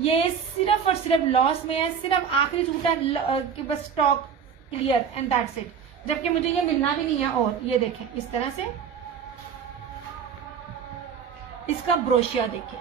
ये सिर्फ और सिर्फ लॉस में है, सिर्फ आखिरी सूट है कि बस stock clear and that's it, जबकि मुझे ये मिलना भी नहीं है। और ये देखें इस तरह से इसका ब्रोशिया देखें,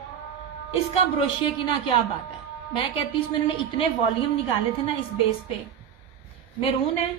इसका ब्रोशिया की ना क्या बात है। मैं कहती हूँ इसमें उन्होंने इतने वॉल्यूम निकाले थे ना इस बेस पे। मेरून है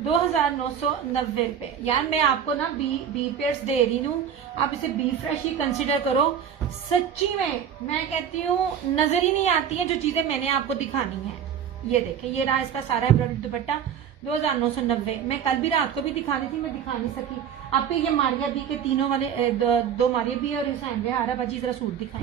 2990 रुपए। यार मैं आपको ना बी पेयर्स दे रही हूँ, आप इसे बी फ्रेश ही कंसिडर करो। सच्ची में मैं कहती हूँ नजर ही नहीं आती है जो चीजें मैंने आपको दिखानी है। ये देखें, ये रहा इसका सारा एम्ब्रॉयडरी दुपट्टा 2990। मैं कल भी रात को भी दिखानी थी, मैं दिखा नहीं सकी। आपके ये मारिया बी के तीनों वाले दो मारिया बी और हुसैन हारा बाजी जरा सूट दिखाई।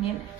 ये मैं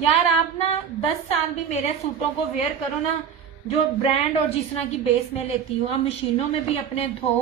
यार आप ना 10 साल भी मेरे सूटों को वेयर करो ना, जो ब्रांड और जिस तरह की बेस में लेती हूँ, आप मशीनों में भी अपने धो,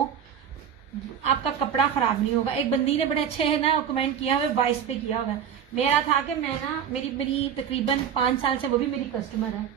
आपका कपड़ा खराब नहीं होगा। एक बंदी ने बड़े अच्छे है ना कमेंट किया हुआ, वॉइस पे किया हुआ। मेरा था कि मैं ना मेरी तकरीबन 5 साल से वो भी मेरी कस्टमर है।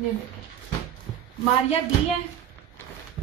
ये देखिए मारिया बी है,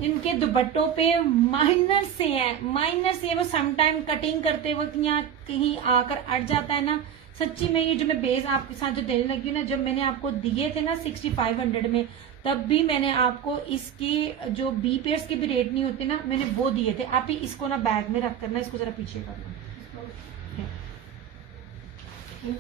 इनके दुपट्टों पे माइनर से है, वो समटाइम कटिंग करते वक्त यहाँ कहीं आकर अट जाता है ना। सच्ची में ये जो मैं बेस आपके साथ जो देने लगी हूँ ना, जब मैंने आपको दिए थे ना 6500 में, तब भी मैंने आपको इसकी जो बी पेयर्स के भी रेट नहीं होते ना, मैंने वो दिए थे। आप ही इसको ना बैग में रख करना, इसको जरा पीछे करना।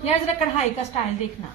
यार जरा कढ़ाई का स्टाइल देखना,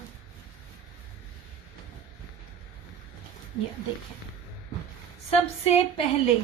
ये देखिए सबसे पहले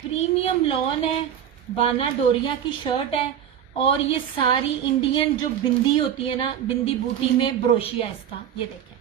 प्रीमियम लॉन है, बाना डोरिया की शर्ट है, और ये सारी इंडियन जो बिंदी होती है ना, बिंदी बूटी में ब्रोशिया इसका। ये देखें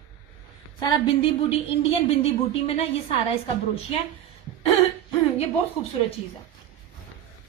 सारा बिंदी बूटी, इंडियन बिंदी बूटी में ना ये सारा इसका ब्रोशिया है। ये बहुत खूबसूरत चीज है।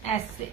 ऐसे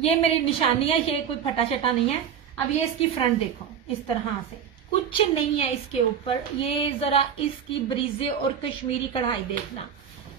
ये मेरी निशानी है, ये कोई फटा शटा नहीं है। अब ये इसकी फ्रंट देखो, इस तरह से कुछ नहीं है इसके ऊपर। ये जरा इसकी ब्रीजे और कश्मीरी कढ़ाई देखना,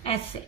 ऐसे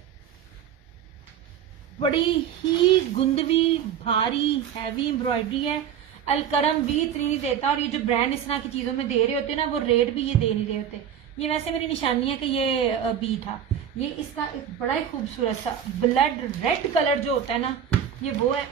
बड़ी ही गुंदवी भारी हैवी एम्ब्रॉयडरी है। अलकरम भी इतनी नहीं देता, और ये जो ब्रांड इस तरह की चीजों में दे रहे होते हैं ना, वो रेट भी ये दे नहीं रहे होते। ये वैसे मेरी निशानी है कि ये बी था। ये इसका एक बड़ा ही खूबसूरत सा ब्लड रेड कलर जो होता है ना, ये वो है।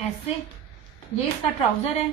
ऐसे ये इसका ट्राउजर है।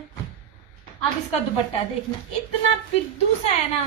अब इसका दुपट्टा देखना, इतना फिद्दू सा है ना,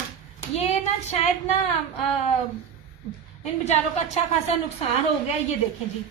ये ना शायद ना इन बेचारों का अच्छा खासा नुकसान हो गया। ये देखें जी,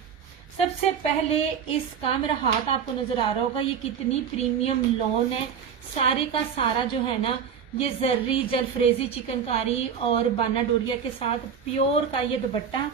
सबसे पहले इसका, मेरा हाथ आपको नजर आ रहा होगा, ये कितनी प्रीमियम लॉन है। सारे का सारा जो है ना, ये जर्री जलफ्रेजी चिकनकारी और बाना डोरिया के साथ प्योर का ये दुपट्टा।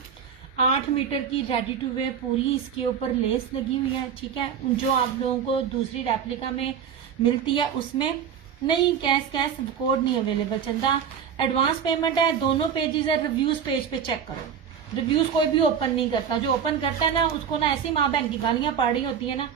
8 मीटर की रेडी टू वेयर पूरी इसके ऊपर लेस लगी हुई है। ठीक है, जो आप लोगों को दूसरी रेप्लिका में मिलती है उसमें नहीं। कैश कोड नहीं अवेलेबल। चंदा एडवांस पेमेंट है, दोनों पेजेस है। रिव्यूज पेज पे चेक करो, रिव्यूज कोई भी ओपन नहीं करता। जो ओपन करता है ना, उसको ना ऐसी माँ बहन की गालियां पड़ रही होती है ना।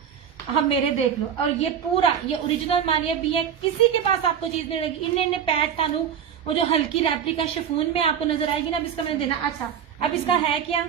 हम मेरे देख लो, और ये पूरा ये ओरिजिनल मानिया भी है, किसी के पास आपको चीज नहीं लगेगी। इन्हें पैड तानू वो जो हल्की रेप्लिका शिफॉन में आपको नजर आएगी ना, अब इसका मैंने देना। अच्छा अब इसका है क्या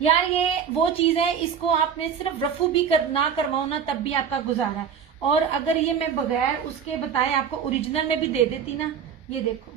यार, ये वो चीज है, इसको आपने सिर्फ रफू भी ना करवाओ ना, तब भी आपका गुजारा है। और अगर ये मैं बगैर उसके बताए आपको ओरिजिनल में भी दे देती ना, ये देखो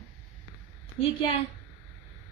ये क्या है,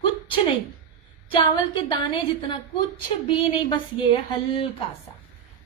कुछ नहीं, चावल के दाने जितना, कुछ भी नहीं, बस ये हल्का सा,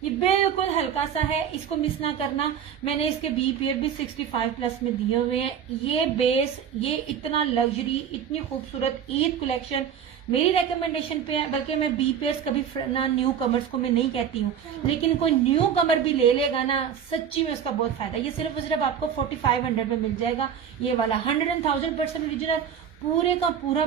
ये बिल्कुल हल्का सा है। इसको मिस ना करना। मैंने इसके बी पेयर भी 65+ में दिए हुए हैं। ये बेस, ये इतना लग्जरी, इतनी खूबसूरत ईद कलेक्शन मेरी रेकमेंडेशन पे है। बल्कि मैं बी पेयर्स कभी ना न्यू कमर्स को मैं नहीं कहती हूँ, लेकिन कोई न्यू कमर भी ले लेगा ना, सच्ची में उसका बहुत फायदा। ये सिर्फ और सिर्फ आपको 4500 में मिल जाएगा। ये वाला 100,000% ओरिजिनल, पूरे का पूरा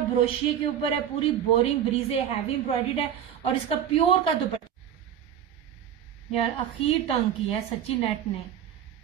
ब्रोशिये के ऊपर है, पूरी बोरिंग ब्रीजे हैवी एम्ब्रॉयडर्ड है, और इसका प्योर का दुपट्टा। यार आखिर तंग किया है सच्ची नेट ने,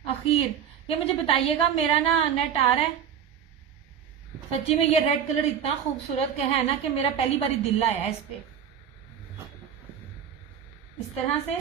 आखिर। ये मुझे बताइएगा, मेरा ना नेट आ रहा है सच्ची में। ये रेड कलर इतना खूबसूरत है ना कि मेरा पहली बार दिल आया इस पे, इस तरह से।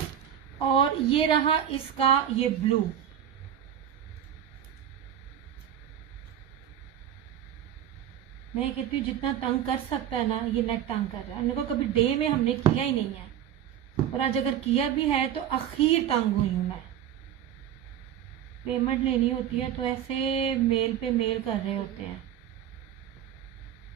और ये रहा इसका ये ब्लू, मैं कहती हूँ जितना तंग कर सकता है ना, ये नेट तंग कर रहा है। उनको कभी डे में हमने किया ही नहीं है, और आज अगर किया भी है तो आखिर तंग हुई हूं मैं। पेमेंट लेनी होती है तो ऐसे मेल पे मेल कर रहे होते हैं।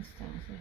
इस तरह से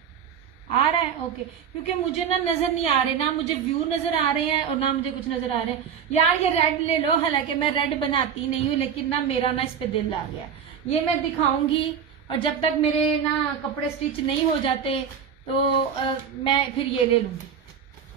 आ रहा है, ओके। क्योंकि मुझे ना नजर नहीं आ रहे, ना मुझे व्यू नजर आ रहे हैं और ना मुझे कुछ नजर आ रहे हैं। यार ये रेड ले लो, हालांकि मैं रेड बनाती नहीं हूँ, लेकिन ना मेरा ना इस पे दिल आ गया। ये मैं दिखाऊंगी, और जब तक मेरे ना कपड़े स्टिच नहीं हो जाते तो मैं फिर ये ले लूंगी,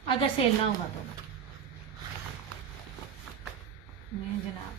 अगर सेल ना होगा तो। नहीं जनाब,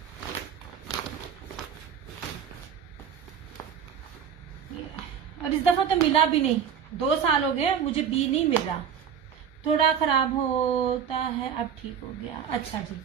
और इस दफा तो मिला भी नहीं, 2 साल हो गए मुझे बी नहीं मिल रहा। थोड़ा खराब होता है, अब ठीक हो गया। अच्छा जी,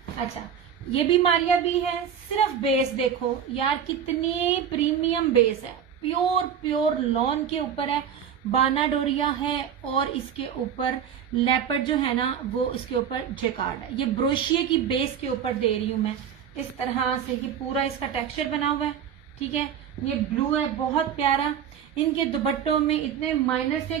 अच्छा ये भी मारिया भी है। सिर्फ बेस देखो यार, कितनी प्रीमियम बेस है, प्योर प्योर लॉन के ऊपर है, बाना डोरिया है, और इसके ऊपर लेपर्ड जो है ना वो इसके ऊपर जेकार्ड है। ये ब्रोशिये की बेस के ऊपर दे रही हूं मैं इस तरह से। ये पूरा इसका टेक्सचर बना हुआ है, ठीक है। ये ब्लू है, बहुत प्यारा। इनके दुपट्टों में इतने माइनस है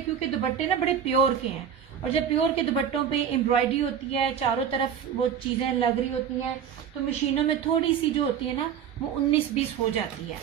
क्योंकि दुपट्टे ना बड़े प्योर के हैं, और जब प्योर के दुपट्टों पे एम्ब्रॉयडरी होती है, चारों तरफ वो चीजें लग रही होती हैं, तो मशीनों में थोड़ी सी जो होती है ना वो 19-20 हो जाती है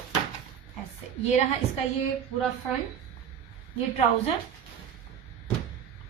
ऐसे। ये रहा इसका ये पूरा फ्रंट, ये ट्राउजर,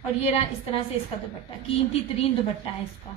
और ये रहा इस तरह से इसका दुपट्टा। कीमती तरीन दुपट्टा है इसका।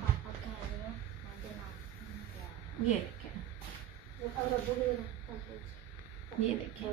ये देखें, ये देखें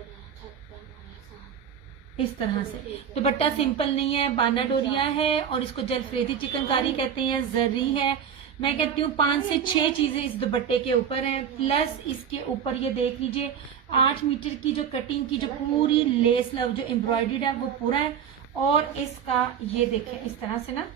इस तरह से दुपट्टा सिंपल नहीं है, बाना डोरिया है, और इसको जलफ्रेदी चिकनकारी कहते हैं, जर्री है। मैं कहती हूँ 5 से 6 चीजें इस दुपट्टे के ऊपर हैं, प्लस इसके ऊपर ये देख लीजिए 8 मीटर की जो कटिंग की जो पूरी लेस लव जो एम्ब्रॉयडर्ड है वो पूरा है। और इसका ये देखें इस तरह से ना,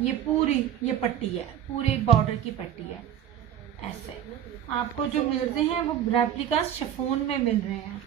ये पूरी ये पट्टी है, पूरी बॉर्डर की पट्टी है ऐसे। आपको जो मिलते हैं वो रेप्लिका शिफॉन में मिल रहे हैं।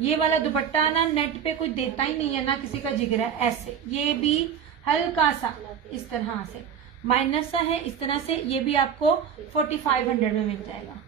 ये वाला दुपट्टा ना नेट पे कोई देता ही नहीं है, ना किसी का जिगर है ऐसे। ये भी हल्का सा इस तरह से माइनस सा है इस तरह से। ये भी आपको 4500 में मिल जाएगा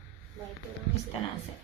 इस तरह से।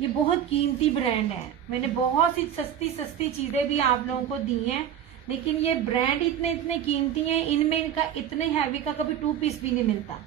ये बहुत कीमती ब्रांड है, मैंने बहुत सी सस्ती सस्ती चीजें भी आप लोगों को दी हैं, लेकिन ये ब्रांड इतने इतने कीमती हैं, इनमें इनका इतने हैवी का कभी 2 पीस भी नहीं मिलता।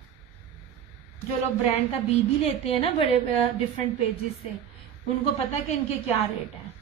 जो लोग ब्रांड का बी लेते हैं ना बड़े डिफरेंट पेजेस से, उनको पता कि इनके क्या रेट है।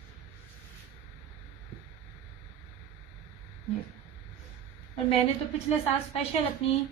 और मैंने तो पिछले साल स्पेशल अपनी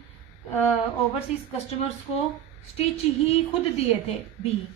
ओवरसीज कस्टमर्स को स्टिच ही खुद दिए थे बी।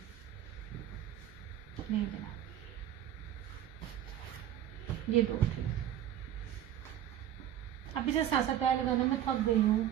नहीं देना, ये 2 थे। अब इसे साथ साथ पैर लगाना मैं थक गई हूँ।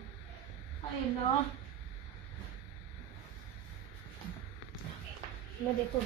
मैं देखो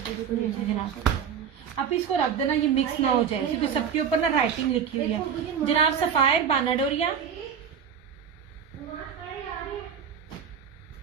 आप इसको रख देना, ये मिक्स ना हो जाए, क्योंकि सबके ऊपर ना राइटिंग लिखी हुई है। जनाब सफायर बाना डोरिया,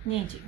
नहीं जी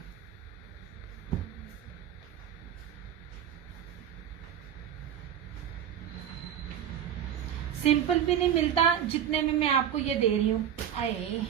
सिंपल भी नहीं मिलता जितने में मैं आपको ये दे रही हूँ। आए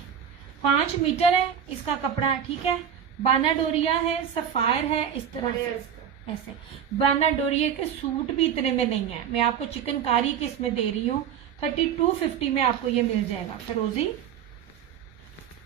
5 मीटर है इसका कपड़ा, ठीक है। बाना डोरिया है, सफायर है इस तरह से ऐसे। बाना डोरिया के सूट भी इतने में नहीं है, मैं आपको चिकनकारी के इसमें दे रही हूँ 3250 में आपको ये मिल जाएगा। फिरोजी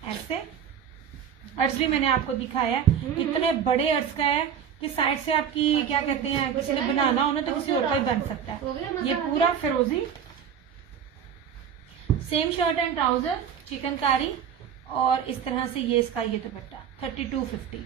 ऐसे अर्ज भी मैंने आपको दिखाया, इतने बड़े अर्ज का है कि साइड से आपकी क्या कहते हैं, किसी ने बनाना हो ना तो किसी और का ही बन सकता है। ये पूरा फिरोजी, same shirt and trouser chikankari, और इस तरह से ये इसका ये दुपट्टा 3250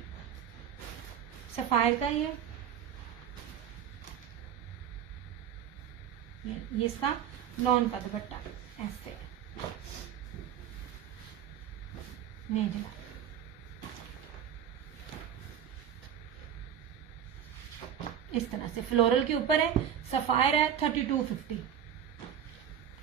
सफायर का। ये इसका लॉन का दुपट्टा ऐसे। नहीं जला, इस तरह से फ्लोरल के ऊपर है, सफायर है 3250।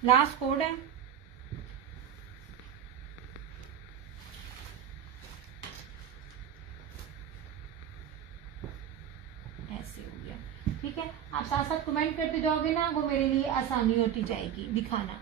लास्ट कोड है, ऐसे हो गया, ठीक है। आप साथ साथ कमेंट करते जाओगे ना, वो मेरे लिए आसानी होती जाएगी दिखाना।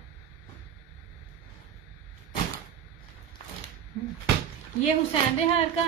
ये हुसैन रेहार का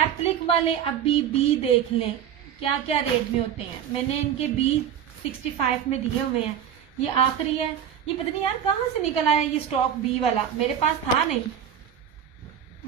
एप्लिक वाले अभी बी देख लें क्या क्या रेट में होते हैं। मैंने इनके बी 65 में दिए हुए हैं। ये आखिरी है। ये पता नहीं यार कहाँ से निकल आया ये स्टॉक बी वाला, मेरे पास था नहीं।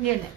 ये ले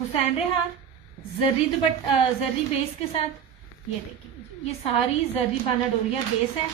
हुसैन रेहार जर्री जर्री बेस के साथ। ये देखिए ये सारी जर्री बाना डोरिया बेस है,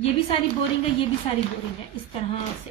ये भी सारी बोरिंग है, ये भी सारी बोरिंग है, इस तरह से,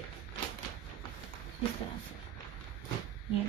इस तरह से। ये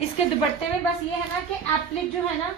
इसके दुपट्टे में बस ये है ना कि एप्लिक जो है ना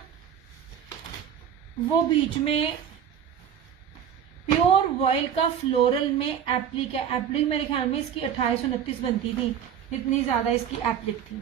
वो बीच में प्योर वॉयल का फ्लोरल में एप्लिक है। एप्लिक मेरे ख्याल में इसकी 2829 बनती थी, इतनी ज्यादा इसकी एप्लिक थी।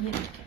ये देखिए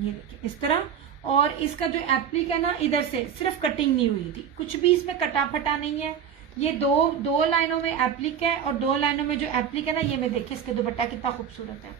ये देखिए इस तरह। और इसका जो एप्लिक है ना इधर से सिर्फ कटिंग नहीं हुई थी, कुछ भी इसमें कटा फटा नहीं है। ये दो लाइनों में एप्लिक है और 2 लाइनों में जो एप्लिक है ना ये में देखिए इसके दुपट्टा कितना खूबसूरत है,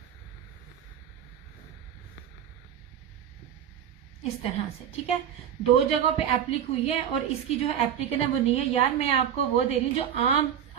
इस तरह से। ठीक है 2 जगहों पे एप्लिक हुई है और इसकी जो है एप्लिक है ना वो नहीं है। यार मैं आपको वो दे रही हूँ जो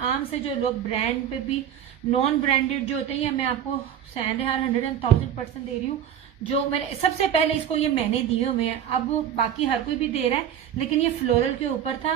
आम से जो लोग ब्रांड पे भी नॉन ब्रांडेड जो होते हैं, मैं आपको हुसैन रेहार 100,000% दे रही हूँ। जो मैंने सबसे पहले इसको ये मैंने दिए हुए हैं, अब बाकी हर कोई भी दे रहा है, लेकिन ये फ्लोरल के ऊपर था।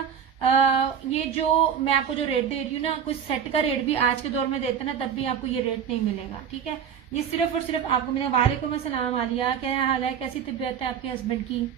ये जो मैं आपको जो रेट दे रही हूँ ना, कुछ सेट का रेट भी आज के दौर में देते ना तब भी आपको ये रेट नहीं मिलेगा। ठीक है ये सिर्फ और सिर्फ आपको मैंने वालेकुम अस्सलाम आलिया, क्या हाल है, कैसी तबीयत है आपके हस्बैंड की,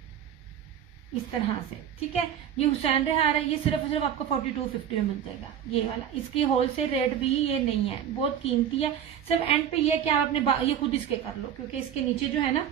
इस तरह से। ठीक है ये हुसैन रेहार है, ये सिर्फ और सिर्फ आपको 4250 में मिल जाएगा ये वाला। इसकी होलसेल रेट भी ये नहीं है, बहुत कीमती है। सिर्फ एंड पे ये क्या आपने ये खुद इसके कर लो, क्योंकि इसके नीचे जो है ना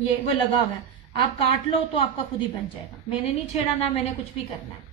ये वो लगा हुआ है, आप काट लो तो आपका खुद ही बन जाएगा। मैंने नहीं छेड़ा ना मैंने कुछ भी करना है।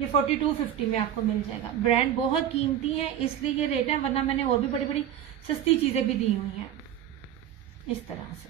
ये 4250 में आपको मिल जाएगा। ब्रांड बहुत कीमती है इसलिए ये रेट है, वरना मैंने और भी बड़ी बड़ी सस्ती चीजें भी दी हुई हैं इस तरह से।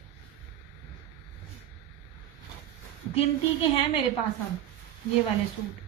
गिनती के हैं मेरे पास अब ये वाले सूट।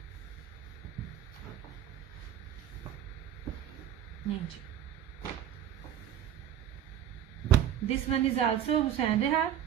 नहीं जी this one is also Hussain Rehar.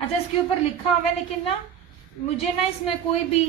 अच्छा इसके ऊपर लिखा हुआ है लेकिन ना मुझे ना इसमें कोई भी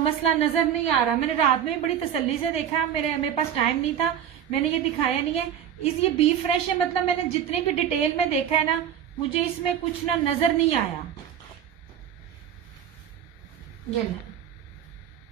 मसला नजर नहीं आ रहा। मैंने रात में भी बड़ी तसल्ली से देखा, मेरे पास टाइम नहीं था, मैंने ये दिखाया नहीं है। ये बी फ्रेश है, मतलब मैंने जितनी भी डिटेल में देखा है ना मुझे इसमें कुछ ना नजर नहीं आया। ये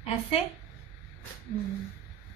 ऐसे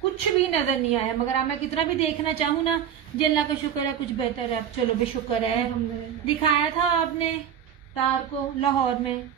कुछ भी नजर नहीं आया, मगर मैं कितना भी देखना चाहूँ ना जी अल्लाह का शुक्र है कुछ बेहतर है। चलो बेशुक्र है। दिखाया था आपने तार को लाहौर में।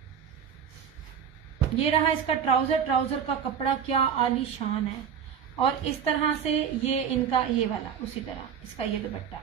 ये रहा इसका ट्राउजर, ट्राउजर का कपड़ा क्या आलीशान है। और इस तरह से ये इनका ये वाला उसी तरह इसका ये दुपट्टा।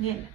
ये ले।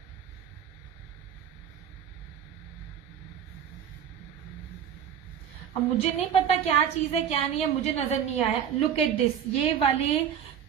अब मुझे नहीं पता क्या चीज है क्या नहीं है, मुझे नजर नहीं आया। लुक एट दिस, ये वाले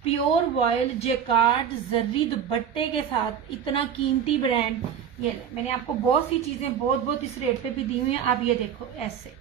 प्योर वॉयल जेकार्ड जर्री दुपट्टे के साथ इतना कीमती ब्रांड। ये ले, मैंने आपको बहुत सी चीजें बहुत इस रेट पे भी दी हुई हैं। आप ये देखो ऐसे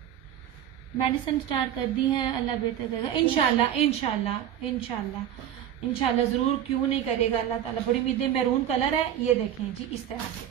मेडिसिन स्टार्ट कर दी है, अल्लाह बेहतर करेगा इंशाल्लाह इंशाल्लाह इंशाल्लाह इंशाल्लाह जरूर, क्यों नहीं करेगा अल्लाह ताला। बड़ी उम्मीदें। मैरून कलर है, ये देखें जी इस तरह से।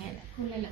ये ले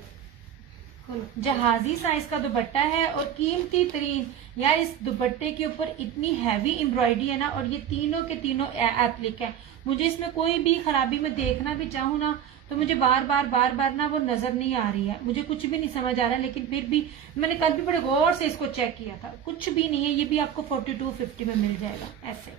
जहाजी साइज का दुपट्टा है और कीमती तरीन। यार इस दुपट्टे के ऊपर इतनी हैवी एम्ब्रॉयडरी है ना, और ये तीनों के तीनों एप्लिक है। मुझे इसमें कोई भी खराबी में देखना भी चाहूँ ना तो मुझे बार बार ना वो नजर नहीं आ रही है, मुझे कुछ भी नहीं समझ आ रहा है। लेकिन फिर भी मैंने कल भी बड़े गौर से इसको चेक किया था, कुछ भी नहीं है। ये भी आपको 4250 में मिल जाएगा ऐसे,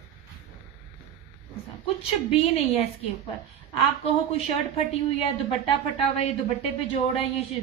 कुछ भी नहीं है इसके ऊपर। आप कहो कोई शर्ट फटी हुई है, दुपट्टा फटा हुआ है, ये दुपट्टे पे जोड़ है, ये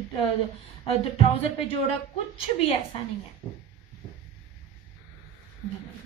ट्राउजर पे जोड़ है, कुछ भी ऐसा नहीं है।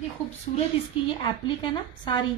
ये खूबसूरत इसकी ये एप्लिक है ना सारी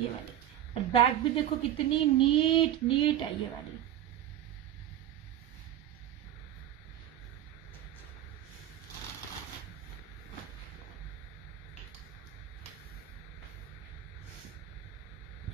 ये वाली, और बैग भी देखो कितनी नीट है ये वाली।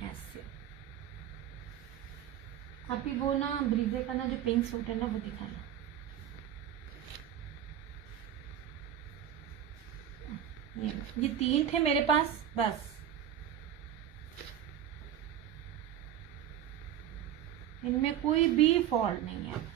ऐसे अभी वो ना ब्रीजे का ना जो पिंक सूट है ना वो दिखाना। ये 3 थे मेरे पास बस। इनमें कोई भी फॉल्ट नहीं है।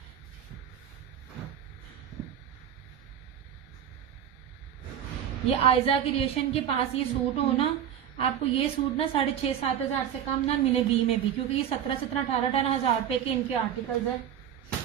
ये आयजा क्रिएशन के पास ये सूट हो ना, आपको ये सूट ना 6,500-7,000 से कम ना मिले बी में भी, क्योंकि ये 17-18 हजार रुपए के इनके आर्टिकल्स है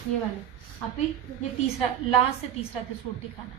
ये वाले। आप ही ये तीसरा, लास्ट से तीसरा सूट दिखाना।